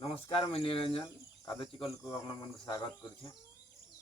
नमस्कार मैं निरंजन कादो चिकल को आप मन स्वागत कर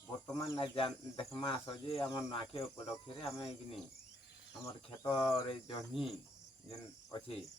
बर्तमान देखमा आस जे आम नाके उपलक्षे आम आमर खेत जह्नी जेन अच्छी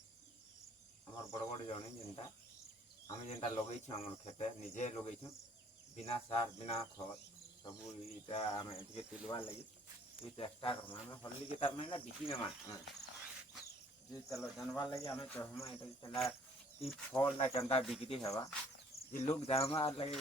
आमर बड़ बड़ जनी जेनटा आम जेनटा लगे आम खेते निजे लगे बिना सार बिना खत सब इटा आम तुलवार लगे ये चेष्टा करमा आम हल्ली के तार मैंने बिकी नमा जे चलो जानवार लगे आम कहमा यहाँ ई फल ना केन्ता बिक्री हेबा जे लोग जानवा लगे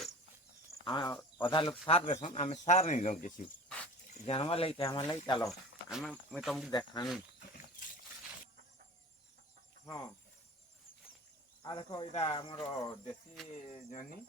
आम अधा लोग सार देसन आम सार नहीं दो किसी जानवा लगे कहमा लगे चलो आम मुझे तुमको देखानी हाँ आ देखो इटा आमर देसी जनी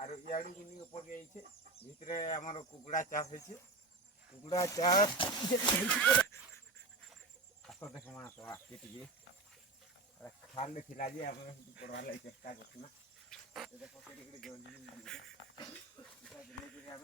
आर इाड़ी जिन ऊपर जाइए भितरे आमर कुकुड़ा चाष होइए कुकुड़ा चाष आस देखमा आस आसके टिके खाल थिला जे आम पढ़वा लगे चेष्टा करना देखो से जल्दी आम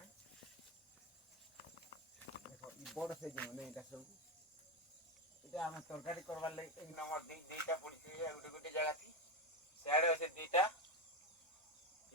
देखो बड़ से मैंने यहाँ सब ये आम तरकारी करवार लगे एक नंबर दुईटा पड़े गोटे गोटे जगह थी सियाड़े अच्छे दुईटा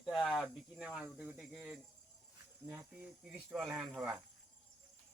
यहाँ बिकी नेमा गोटे गोटे के निहाती 30 टका लाइन हवा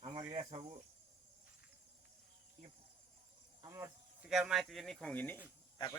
आमर या सब आम शिकार माछ नहीं खोगी नहीं आम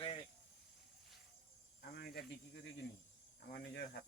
यहाँ बिक्री करें आम निजर हाथ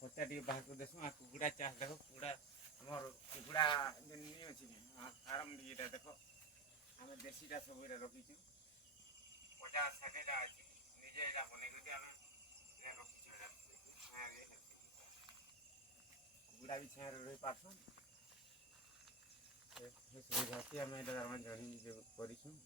खर्चा टे बाहर कर देसु कुकुड़ा चाष देख कुकुड़ा आमर कुकुड़ा नहीं अच्छी फार्म ये देख आम देसीटा सब ये रखीचु 50-60टा अच्छी निजे यहाँ बनई आम रखी कुकुड़ा भी छाया रही पार्सन सुविधा आम यहाँ जनी करूँ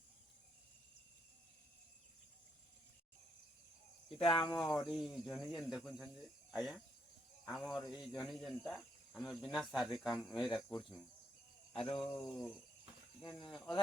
इटा आमर जनी जेन देखुन आज्ञा आमर ये जनी जेनटा आम बिना सार काम यहाँ कर अधा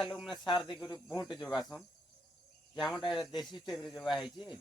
लोग मैंने सार देकर बहुत जगासन जे आमटा देसी टाइप जगह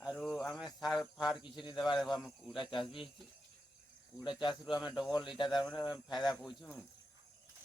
आरो आम सार फार किसी नहीं देवा देखो आम कुकुड़ा चाष भी कुकुड़ा चाष रू आम डबल यहाँ फायदा पाचु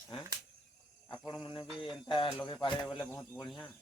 हाँ आपण मैंने भी एंता लगे पारे बोले बहुत बढ़िया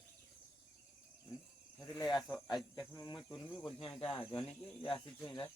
आस आज देख मुझे तुलमी बोलछे यहाँ जनी की आसी यहाँ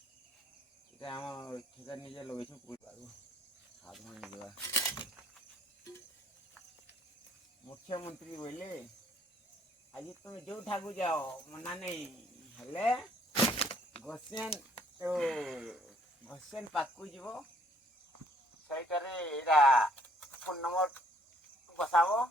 आम खेत निजे लगे मुख्यमंत्री बोले आज तुम जो ठाकू जाओ मना नहीं हेले घसेन तो घसेन पाकू जीव सहीटारे फोन नंबर बसाव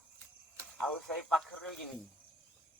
आउ सही पाखरे कि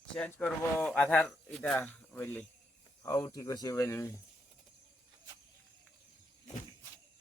चेंज करबो आधार इटा बोली हौ ठीक अच्छे बोली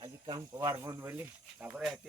आज काम कबार बंद बोली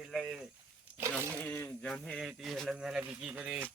लगे जमी जमी बिक्री करे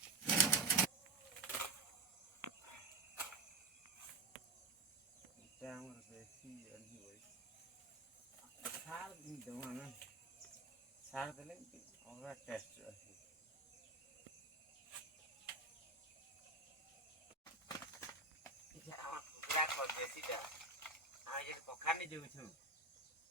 सार देव सार देले अलग टेस्ट देसीटा आम जेन कखानी जोगछुँ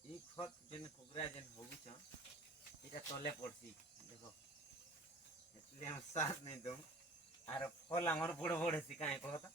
ये खत जेन कुकुरा जेन होगुछन यहाँ तले पड़सी देख इसलिए हम सार नहीं दो आर फल आमर बड़ बड़ हेसी कहीं कह तो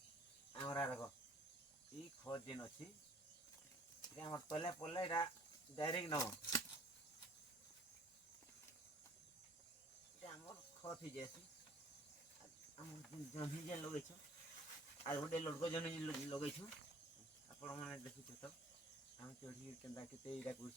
आमरा देख ये खत जेन अच्छी आम तले पड़े यहाँ डायरेक्ट न आमर खत ही जासी आम जमी जेन लगे आज गोटे लड़को जन लगे आपण मैंने देखु तो आम चढ़ी के यहाँ कर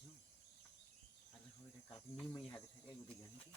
काटनी मैं यहाँ देखा गोटे जन की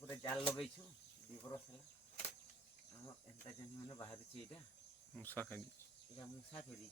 गोटे जाल लगे 2 बरस है आम एंता जमी मैंने बाहर यहाँ मूसा खाई मूसा खेदी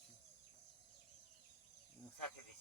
मूसा खेदी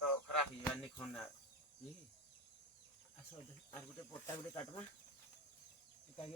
तो खराब हो नहीं खना ये आस आर गोटे पट्टा गोटे काटमा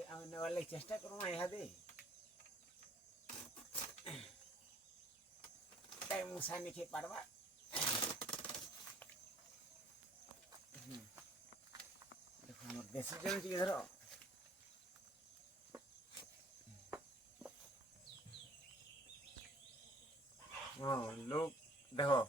आम नेवार लगे चेष्टा करमा यहाँ दे मूसा नहीं खे पार्बा देखो हमारे देसी जन टी धर हाँ लोग देखो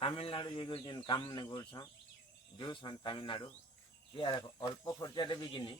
तमिलनाडु ये जेन काम नहीं कर जो तमिलनाडु ये देखो अल्प खर्चा भी किनी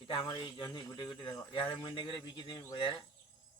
এটা আমার এই জহ্নি গুটে গুটে দেখো ইয়ারে মুই নেগরে বিকি দেমি বাজারে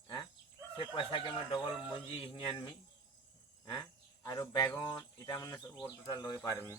হ্যাঁ সে পয়সাকে আমি ডবল মঞ্জি ঘিনি আনমি হ্যাঁ আর বেগন এটা মানে সব টোটাল লগাই পারমি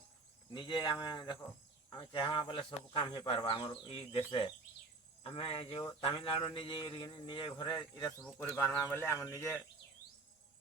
নিজে আমি দেখো আমি চাহা বলে সব কাম হয়ে পারবা আমার এই দেশে আমি যে তামিলনাড়ু নিজে নিজে ঘরে এটা সব করে পারবা বলে আমার নিজে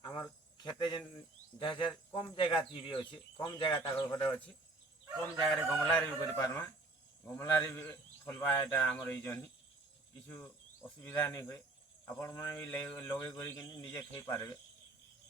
আমার খেতে যেন যাହା কম জায়গা ବି ଅଛି କମ୍ ଜାଗା ତାଙ୍କ ଘରେ ଅଛି କମ୍ ଜାଗାରେ ଗମଲାରେ ବି କରିପାରମା ଗମଲାରେ ବି ଫଲବା ଏଇଟା ଆମର ଏଇ ଜହ୍ନି কিছু ଅସୁବିଧା ନାଇଁ ହୁଏ ଆପଣମାନେ ବି ଲଗେଇ କରିକିନି ନିଜେ ଖାଇପାରିବେ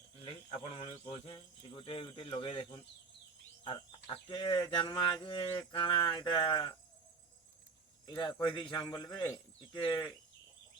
ସେଥିଲାଗି ଆପଣମାନଙ୍କୁ କହୁଛେ ଯେ ଗୋଟେ ଗୋଟେ ଲଗେଇ ଦେଖୁନ୍ ଆର୍ ଆଗକେ ଜାନମା ଯେ କାଣା ଏଇଟା କହିଦେଇଛନ୍ ବୋଲିବେ ଟିକେ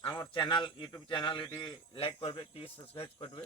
আমার চ্যানেল ইউটিউব চ্যানেল এটি লাইক করবে টি সবসক্রাইব করবে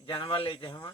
জানবার লাগি চাহমা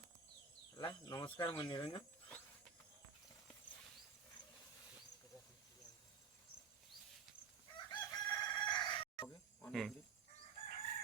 হলা নমস্কার মুই নিরঞ্জন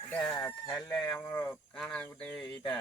এটা খাইলে আমার কাଣା গোটে এইটা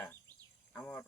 আমার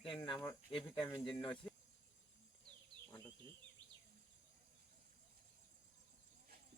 যেন আমার এ ভিটামিন যেন আছে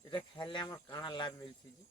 এটা খাইলে আমার কাଣା লাভ মিলছে যে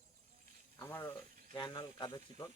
আমার চ্যানেল কাদো চিকন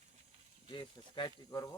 যে সবসক্রাইব করব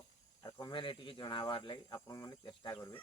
আর কমেন্ট এটিকে জানাবার লাগি আপন মানে চেষ্টা করবে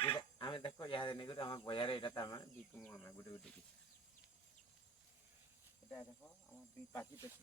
এটা আমি দেখো ইহাদে নেই করে আমার বাজারে এটা তার মানে বিকুমু আমি গুটে গুটে কিছু এটা দেখো আমার দুই পাখি পেছি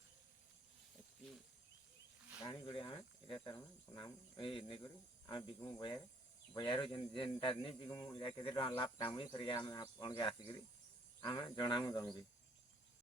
একটি রানী করে আমি এটা তার মানে নাম এই নেই করে আমি বিকুমু বাজারে বাজারে যেনটা নেই বিকুমু এটা কেতে টাকা লাভ টামুই ফেরিকে আমি আপনাকে আসিকি আমি জনামু তমকে